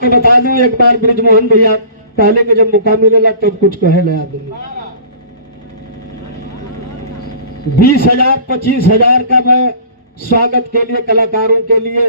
तो बता दूं एक बार ब्रिजमोहन भैया पहले के जब मौका मिलेला तब कुछ कहे ले आदमी 20,000 25,000 का मैं स्वागत के लिए कलाकारों के लिए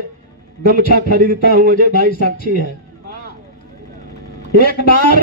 गमछा खरीदता हूं। अजय भाई साक्षी है। एक बार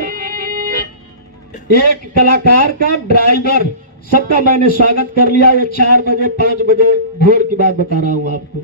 एक कलाकार का ड्राइवर सबका मैंने स्वागत कर लिया। ये 4 बजे 5 बजे भोर की बात बता रहा हूं आपको।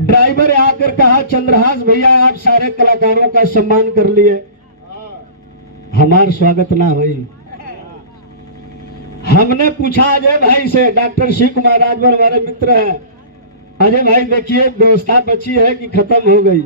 ड्राइवर आकर कहा, चंद्रहास भैया आप सारे कलाकारों का सम्मान कर लिए, हमारा स्वागत ना हुई। हमने पूछा अजय भाई से, डॉक्टर शिव कुमार राजभर हमारे मित्र हैं, अजय भाई देखिए व्यवस्था बची है कि खत्म हो गई।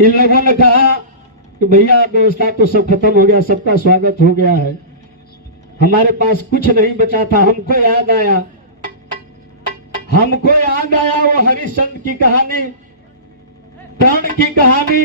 इन लोगों ने कहा कि भैया व्यवस्था तो सब खत्म हो गया, सबका स्वागत हो गया है, हमारे पास कुछ नहीं बचा था। हमको याद आया वो हरिश्चंद्र की कहानी, कर्ण की कहानी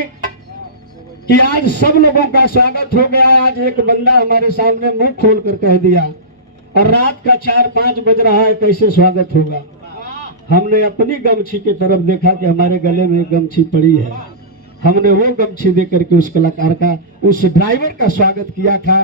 कि आज सब लोगों का स्वागत हो गया। आज एक बंदा हमारे सामने मुंह खोल कर कह दिया और रात का 4-5 बज रहा है, कैसे स्वागत होगा। हमने अपनी गमछी की तरफ देखा कि हमारे गले में गमछी पड़ी है। हमने वो गमछी देकर के उस कलाकार का, उस ड्राइवर का स्वागत किया था।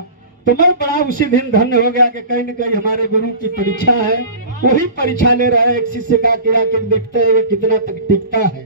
तो मैं बड़ा उसी दिन धन्य हो गया कि कहीं न कहीं हमारे गुरु की परीक्षा है, वही परीक्षा ले रहे हैं। एक शिष्य का किया कि देखते हैं कितना तक टिकता है।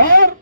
और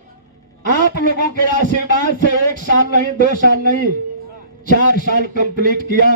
आप लोगों के आशीर्वाद से 1 साल नहीं, 2 साल नहीं, 4 साल कंप्लीट किया।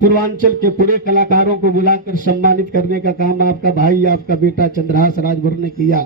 पूर्वांचल के पूरे कलाकारों को बुलाकर सम्मानित करने का काम आपका भाई, आपका बेटा चंद्रहास राजभर ने किया।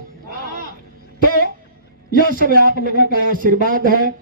तो यह सब आप लोगों का आशीर्वाद है।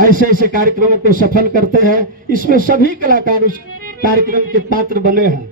ऐसे ऐसे कार्यक्रमों को सफल करते हैं, इसमें सभी कलाकार उस कार्यक्रम के पात्र बने हैं।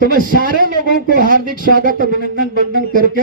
तो मैं सारे लोगों को हार्दिक स्वागत अभिनंदन वंदन करके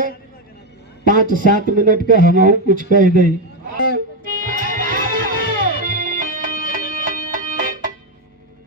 5-7 मिनट का हम कुछ कह दें।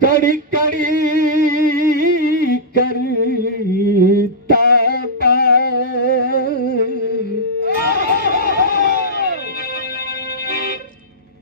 कड़ी कड़ी करता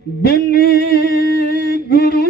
बिन गुरु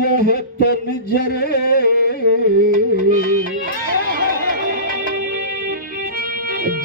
यह तन जरे,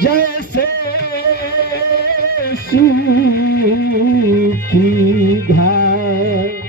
जैसे सूखी घास।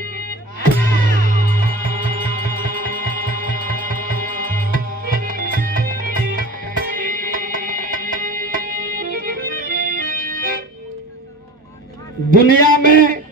दुनिया में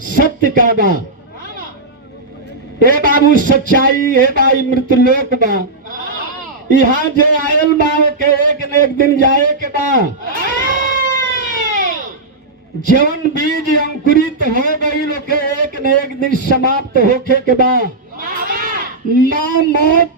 सत्य का बा, ए बाबू सच्चाई, ए बाई मृत लोक बा। यहाँ जे आयल बा के एक न एक दिन जाए के बा। जवन बीज अंकुरित हो गई लोग के एक न एक दिन समाप्त होके के बा। माँ, मौत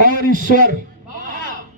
और ईश्वर,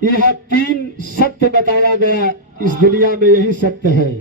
यह 3 सत्य बताया गया इस दुनिया में, यही सत्य है।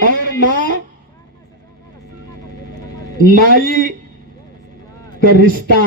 और माई का रिश्ता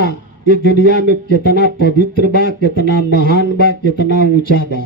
ये दुनिया में कितना पवित्र बा, कितना महान बा, कितना ऊंचा बा।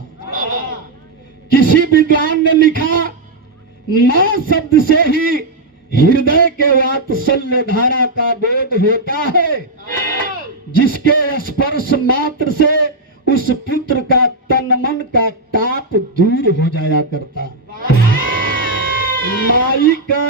किसी विद्वान ने लिखा, मां शब्द से ही हृदय के वात्सल्य धारा का बोध होता है, जिसके स्पर्श मात्र से उस पुत्र का तन मन का ताप दूर हो जाया करता। माई का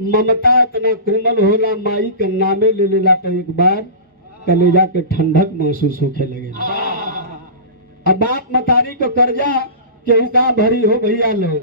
ममता इतना कोमल होला, माई का नामे ले लेला तो एक बार कलेजा के ठंडक महसूस होके लगे। अब बाप मतारी को कर्जा केहू का भरी हो भैया लो,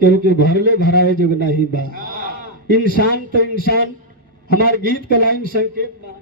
केहू के भरले भराए जो नहीं बा। इंसान तो इंसान, हमारे गीत का लाइन संकेत बा।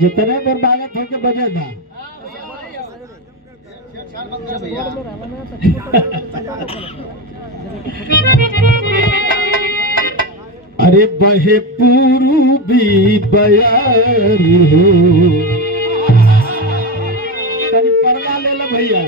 जितने देर बागत होके बजेगा। अरे बहे पूर्वी बयार हो, कभी परवा ले लो भैया।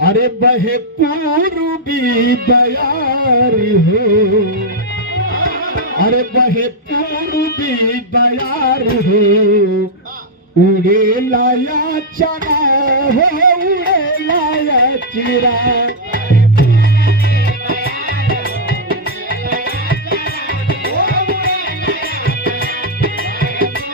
अरे अरे बहे पूर्वी बयार हो, अरे बहे पूर्वी बयार हो, उड़े लाया चना हो, उड़े लाया चिरा।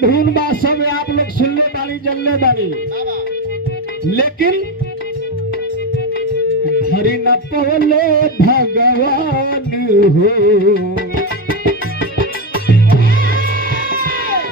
धुन बा सब आप लोग सुनले बानी जनले बानी, लेकिन हरि न पवले भगवान हो,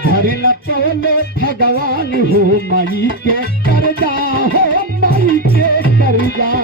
हरि न पवले भगवान हो, माई के कर्जा हो, माई के कर्जा।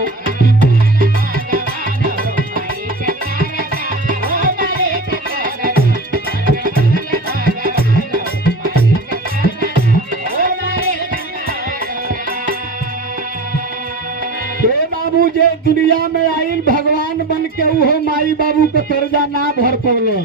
जे दुनिया में आइल भगवान बन के वो माई बाबू के कर्जा ना भर पौले,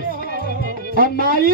और माई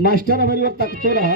मास्टर हमारी तकते रहा,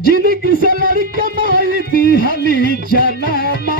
जिंदगी से लड़के माई दी हली जनमा,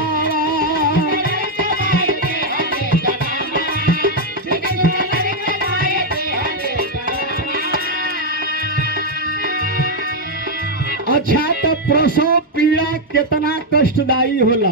अच्छा तो प्रसव पीड़ा कितना कष्टदायी होला।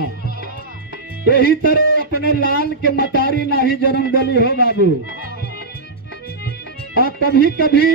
यही तरह अपने लाल के मतारी नाही जन्म दली हो बाबू, और कभी कभी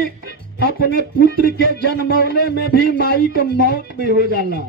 अपने पुत्र के जन्मौले में भी माई के मौत भी हो जाला,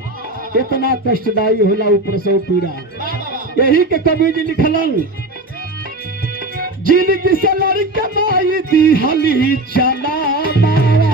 इतना कष्टदायी होला वो प्रसव पीड़ा। यही के कवि जी लिखलन, जिंदगी से लड़के माई दी हली चला मारा,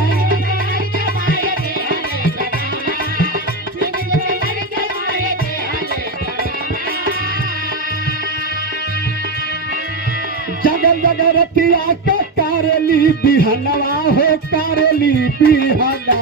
जगल जगल रतिया के कारेली बिहनवा हो, कारेली बिहना।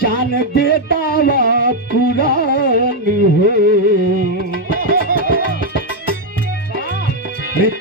चान बेटावा पुरान हो,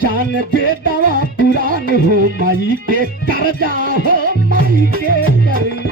चान बेटावा पुरान हो, माई के कर्जा हो, माई के कर्जा।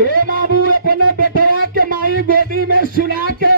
ए बाबू अपने बेटवा के माई गोदी में सुला के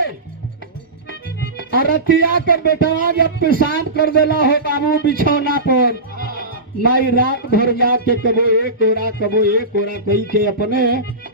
अरतिया के बेटवा जब पेशाब कर देला हो बाबू बिछौना पर, माई रात भर जाके कबो एक ओरा कही के अपने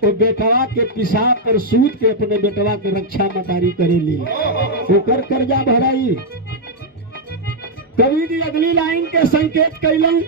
वो बेटवा के पिसाब पर सूत के अपने बेटवा के रक्षा मतारी करेली, ओकर कर्जा भराई। कवि जी अगली लाइन के संकेत कैलन,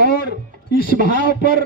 और इस भाव पर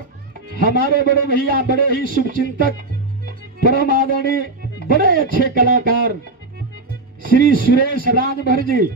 हमारे बड़े भैया, बड़े ही शुभचिंतक, परम आदरणीय, बड़े अच्छे कलाकार श्री सुरेश राजभर जी,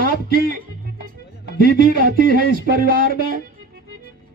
आपकी दीदी रहती है इस परिवार में,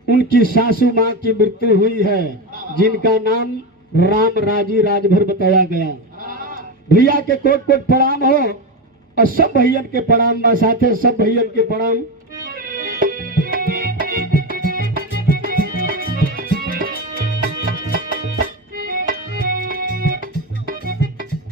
उनकी सासू माँ की मृत्यु हुई है, जिनका नाम राम राजी राजभर बताया गया। भैया के कोट कोट प्रणाम हो, और सब भैया के प्रणाम ना साथे सब भैया के प्रणाम।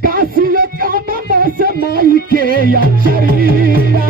कासियो कामा से माई के अचरिया,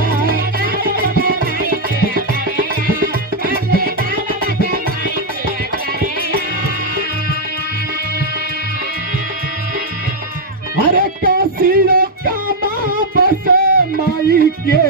अरे कासियो कामा से माई के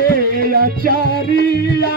अचरिया,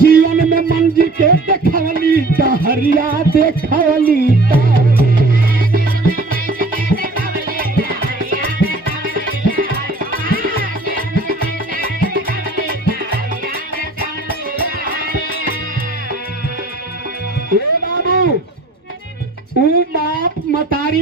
जीवन में मंजिल के देखवली डहरिया, देखवली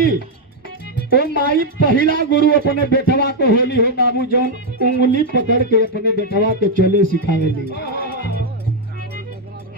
ओ माई पहला गुरु अपने बेटवा को होली हो बाबू जौन उंगली पकड़ के अपने बेटवा के चले सिखावे ली।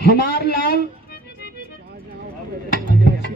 हमार लाल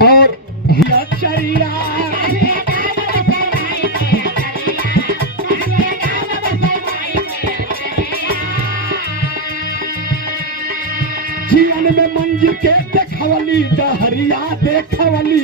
और जीवन में मंजिल के देखवली डहरिया देखवली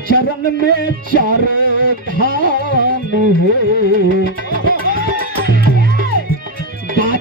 चरण में चारों धाम हो,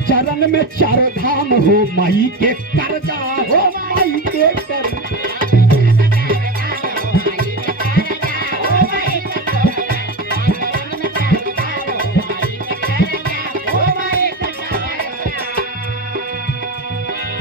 चरण में चारों धाम हो, माई के कर्जा हो, माई के कर्जा।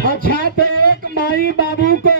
अच्छा तो एक माई बाबू को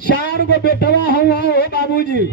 4 गो बेटवा हुआ हो बाबूजी,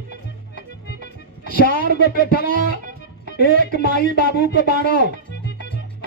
4 गो बेटवा एक माई बाबू को बाड़ो,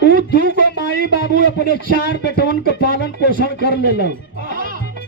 उ 2 गो माई बाबू अपने 4 बेटवन को पालन पोषण कर ले लो,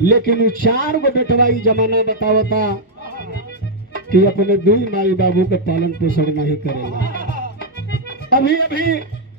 लेकिन उ 4 गो बेटवा ई जमाना बतावता कि अपने 2 माई बाबू के पालन पोषण नहीं करेगा। अभी अभी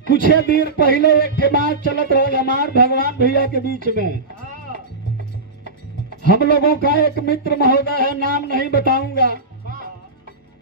कुछ देर पहले एक के बात चलत रहा हमार भगवान भैया के बीच में। हम लोगों का एक मित्र महोदय है, नाम नहीं बताऊंगा,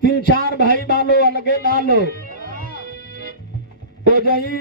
3-4 भाई बालो अलगे डालो, तो जाई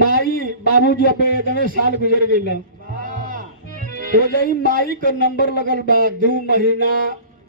माई बाबूजी अपने 11 साल गुजर गई, तो जाई माई का नंबर लगल बा, 2 महीना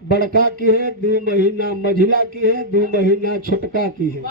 बड़का की है, 2 महीना मझिला की है, 2 महीना छोटका की है।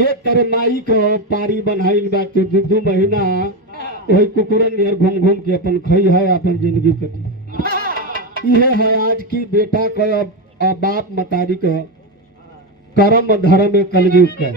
एक तरह माई को पारी बनाइल बा, तो 2 महीना वही कुकुरन नियर घूम घूम के अपन खई है, अपन जिंदगी कटी। यह है आज की बेटा का बाप मतारी का कर्म धर्म कलयुग का।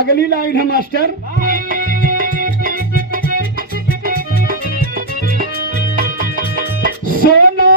अगली लाइन है मास्टर, सोना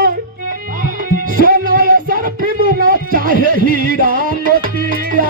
सोना सर पीलूंगा चाहे हीरा मोतिया,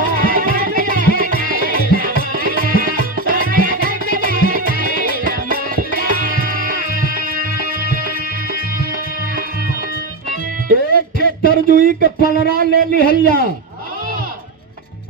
तरजुई के पलरा ले लिहलिया,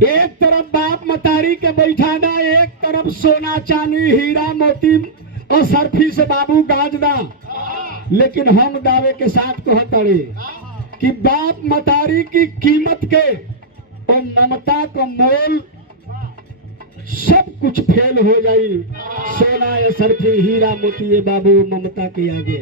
एक तरफ बाप मतारी के बैठाना, एक तरफ सोना चांदी हीरा मोती और सरफी से बाबू गाजदा। लेकिन हम दावे के साथ कहते कि बाप मतारी की कीमत के और ममता को मोल सब कुछ फेल हो जाई। सोना या सरफी हीरा मोती ये बाबू ममता के आगे।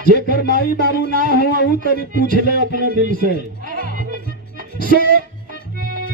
जेकर माई बाबू ना हो तरी पूछ ले अपने दिल से।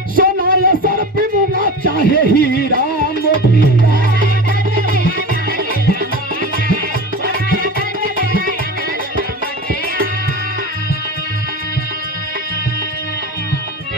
सोना या सर पीलूंगा चाहे हीरा मोतिया,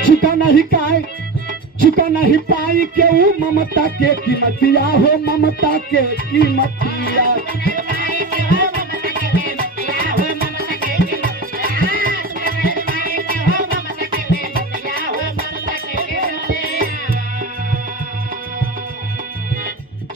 चुका नहीं काए चुका नहीं पाई के वो ममता के कीमतिया हो, ममता के कीमतिया।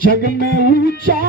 जग में ऊंचा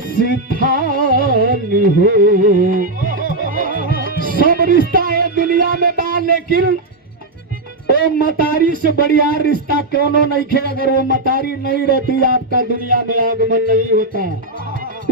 स्थान हो, सब रिश्ता है दुनिया में बा, लेकिन वो मतारी से बढ़िया रिश्ता क्यों नहीं खे। अगर वो मतारी नहीं रहती आपका दुनिया में आगमन नहीं होता।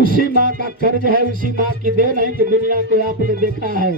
उसी माँ का कर्ज है, उसी माँ की देन है कि दुनिया को आपने देखा है।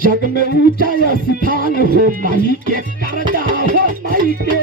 जग में ऊंचा स्थान हो, माई के कर्जा हो, माई के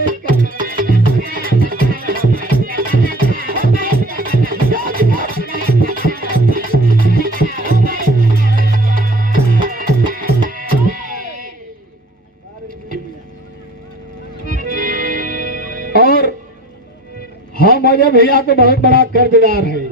हम अजय भैया को बहुत बड़ा कर्जदार है।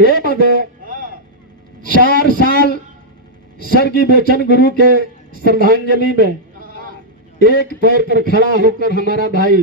ये मदे 4 साल स्वर्गीय बेचन गुरु के श्रद्धांजलि में एक पैर पर खड़ा होकर हमारा भाई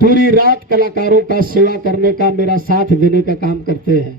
पूरी रात कलाकारों का सेवा करने का, मेरा साथ देने का काम करते हैं।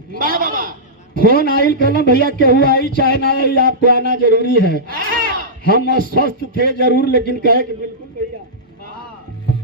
फोन आइल कहला भैया केहू आई चाहे ना आई आपको आना जरूरी है। हम अस्वस्थ थे जरूर लेकिन कहे कि बिल्कुल भैया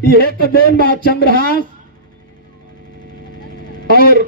यह तो देन बा। चंद्रहास और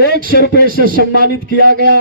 100 रुपए से सम्मानित किया गया,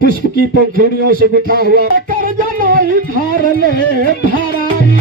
पुष्प की पंखुड़ियों से गुथा हुआ। कर जनाई धार ले धाराई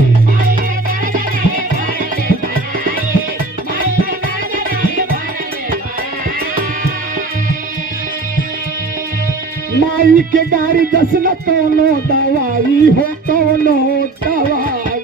माई के गाड़ी दस न कोनो दवाई हो कोनो दवाई।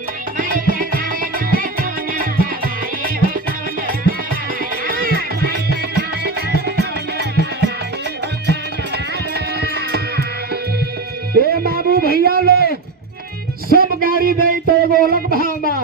ए बाबू भैया लोग सब गाड़ी दे तो एगो अलग भाव बा,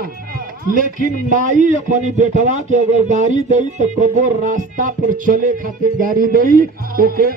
लेकिन माई अपनी बेटवा के अगर गाड़ी दे तो कबो रास्ता पर चले खातिर गाड़ी दे, ओके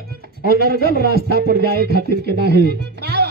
अनर्गल रास्ता पर जाए खातिर के नहीं।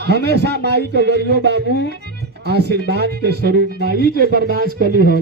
हमेशा माई के गरियो बाबू आशीर्वाद के स्वरूप माई जे बर्दाश्त कली हो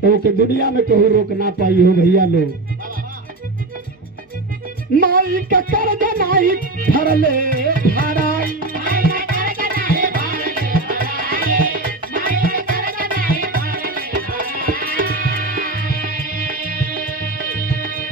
तो के दुनिया में कहूँ रोक ना पाई हो भैया लोग। माई का कर्ज नाई भरले भराई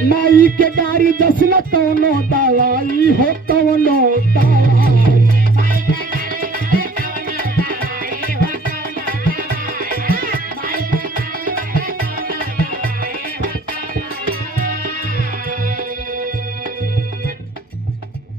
माई के गाड़ी दस न कोनो दवाई हो कोनो दवाई।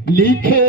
लिखे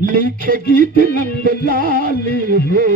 लिखे गीत नंदलाली हो,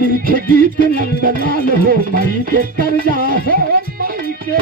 लिखे गीत नंदलाल हो, माई के कर्जा हो माई के।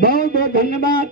बहुत बहुत धन्यवाद।